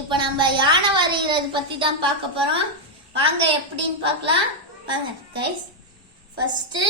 இப்போ நம்ம யானை வரைகிறது பத்தி தான் பார்க்க போறோம். வாங்க எப்படின்னு பார்க்கலாம். வாங்க கைஸ். ஃபர்ஸ்ட்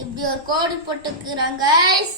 இப்படி ஒரு கோடு போட்டுக்கிறாங்க கைஸ்.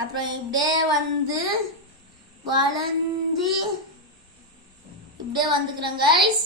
அப்புறம் இப்படியே வந்து வளைஞ்சி இப்படியே வந்துக்கிறேன் கைஸ்.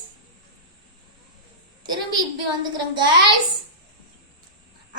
திரும்பி இப்படி வந்துக்கிறேன் கைஸ்.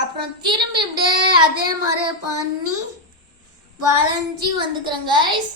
அப்புறம் திரும்பி இப்படியே அதே மாதிரி பண்ணி வளைஞ்சி வந்துக்கிறேன் கைஸ்.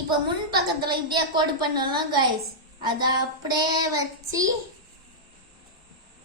இப்போ முன் பக்கத்துல இப்படியே கோடு பண்ணலாம் கைஸ். அதை அப்படியே வச்சு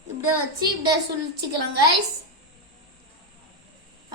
இப்படியே சுழிச்சிக்கலாம் கைஸ்.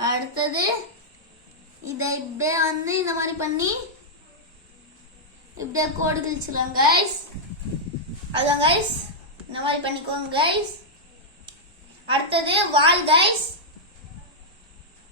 அடுத்தது இதை இப்படியே வந்து இந்த மாதிரி பண்ணி இப்படியே கோடு கிழிச்சிடலாம் கைஸ். அதான் கைஸ், இந்த மாதிரி பண்ணிக்கோங்க கைஸ். அடுத்தது வால் கைஸ்.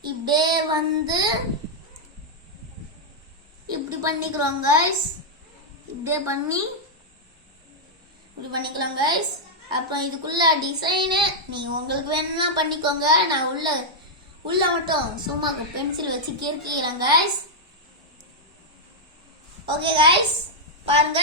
இப்படியே வந்து இப்படி பண்ணிக்கிறோம் கைஸ். இப்படியே பண்ணி இப்படி பண்ணிக்கலாம் கைஸ். அப்புறம் இதுக்குள்ள டிசைனு நீங்க உங்களுக்கு வேணும்னா பண்ணிக்கோங்க. நான் உள்ள மட்டும் சும்மா பென்சில் வச்சு கிறுக்கிக்கிறேன் கைஸ். ஓகே கைஸ், பாருங்க.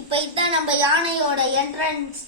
இப்போ இதுதான் நம்ம யானையோட என்ட்ரன்ஸ்.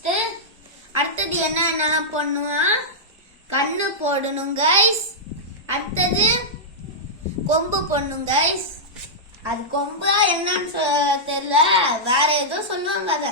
அடுத்தது என்ன பண்ணுவா, கண்ணு போடணும் கைஸ். அடுத்தது கொம்பு போடணும் கைஸ். அது கொம்பா என்னன்னு தெரியல, வேற ஏதோ சொல்லுவாங்க அத.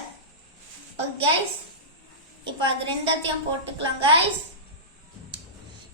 ஓகே கைஸ், இப்போ அது ரெண்டத்தையும் போட்டுக்கலாம் கைஸ்.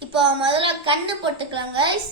இப்போ முதல்ல கண்ணு போட்டுக்கலாம் கைஸ்.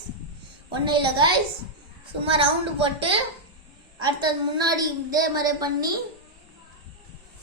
ஒன்றும் இல்லை கைஸ், சும்மா ரவுண்டு போட்டு அடுத்தது முன்னாடி இதே மாதிரி பண்ணி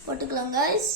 போட்டுக்கலாம் கைஸ்.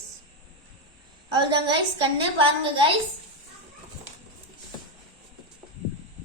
அவ்வளோதான் கைஸ், கண்ணு பாருங்க கைஸ்.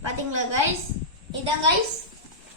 பாத்தீங்களா கைஸ், இதான் கைஸ்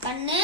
கண்ணு.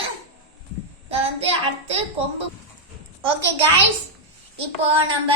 இதை வந்து அடுத்து கொம்பு. ஓகே கைஸ், இப்போ நம்ம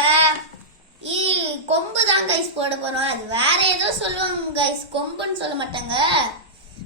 கொம்பு தான் கைஸ் போட போறோம். அது வேற ஏதோ சொல்லுவாங்க கைஸ், கொம்புன்னு சொல்ல மாட்டாங்க,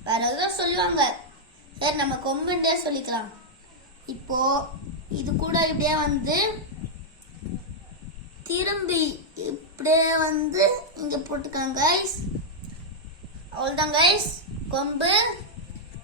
வேற ஏதோ சொல்லுவாங்க. சரி, நம்ம கொம்புன்றே சொல்லிக்கலாம். இப்போ இது கூட இப்படியே வந்து திரும்பி இப்படியே வந்து இங்க போட்டுக்கலாம் கைஸ். அவ்வளவுதான் கைஸ், கொம்பு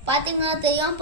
பாத்தீங்கன்னா தெரியும்.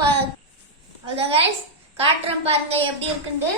அவ்வளவுதான் கைஸ், காட்டுறேன் பாருங்க எப்படி இருக்குன்னு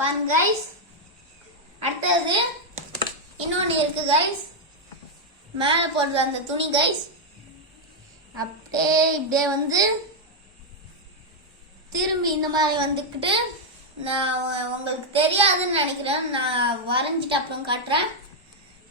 பாருங்க கைஸ். அடுத்தது இன்னொன்னு இருக்கு கைஸ், மேல போடுற அந்த துணி கைஸ். அப்படியே இப்படியே வந்து திரும்பி இந்த மாதிரி வந்துக்கிட்டு, நான் உங்களுக்கு தெரியாதுன்னு நினைக்கிறேன், நான் வரைஞ்சிட்டு அப்புறம் காட்டுறேன்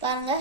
பாருங்க.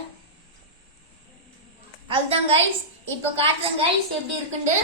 அதுதான் கைஸ், இப்போ காட்டுறேன் கைஸ் எப்படி இருக்குன்னு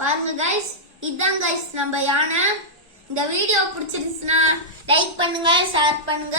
பாருங்க கைஸ். இதுதான் கைஸ் நம்ம யானை. இந்த வீடியோ பிடிச்சிருந்துச்சுன்னா லைக் பண்ணுங்க, ஷேர் பண்ணுங்க,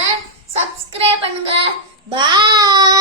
சப்ஸ்கிரைப் பண்ணுங்க. பாய்.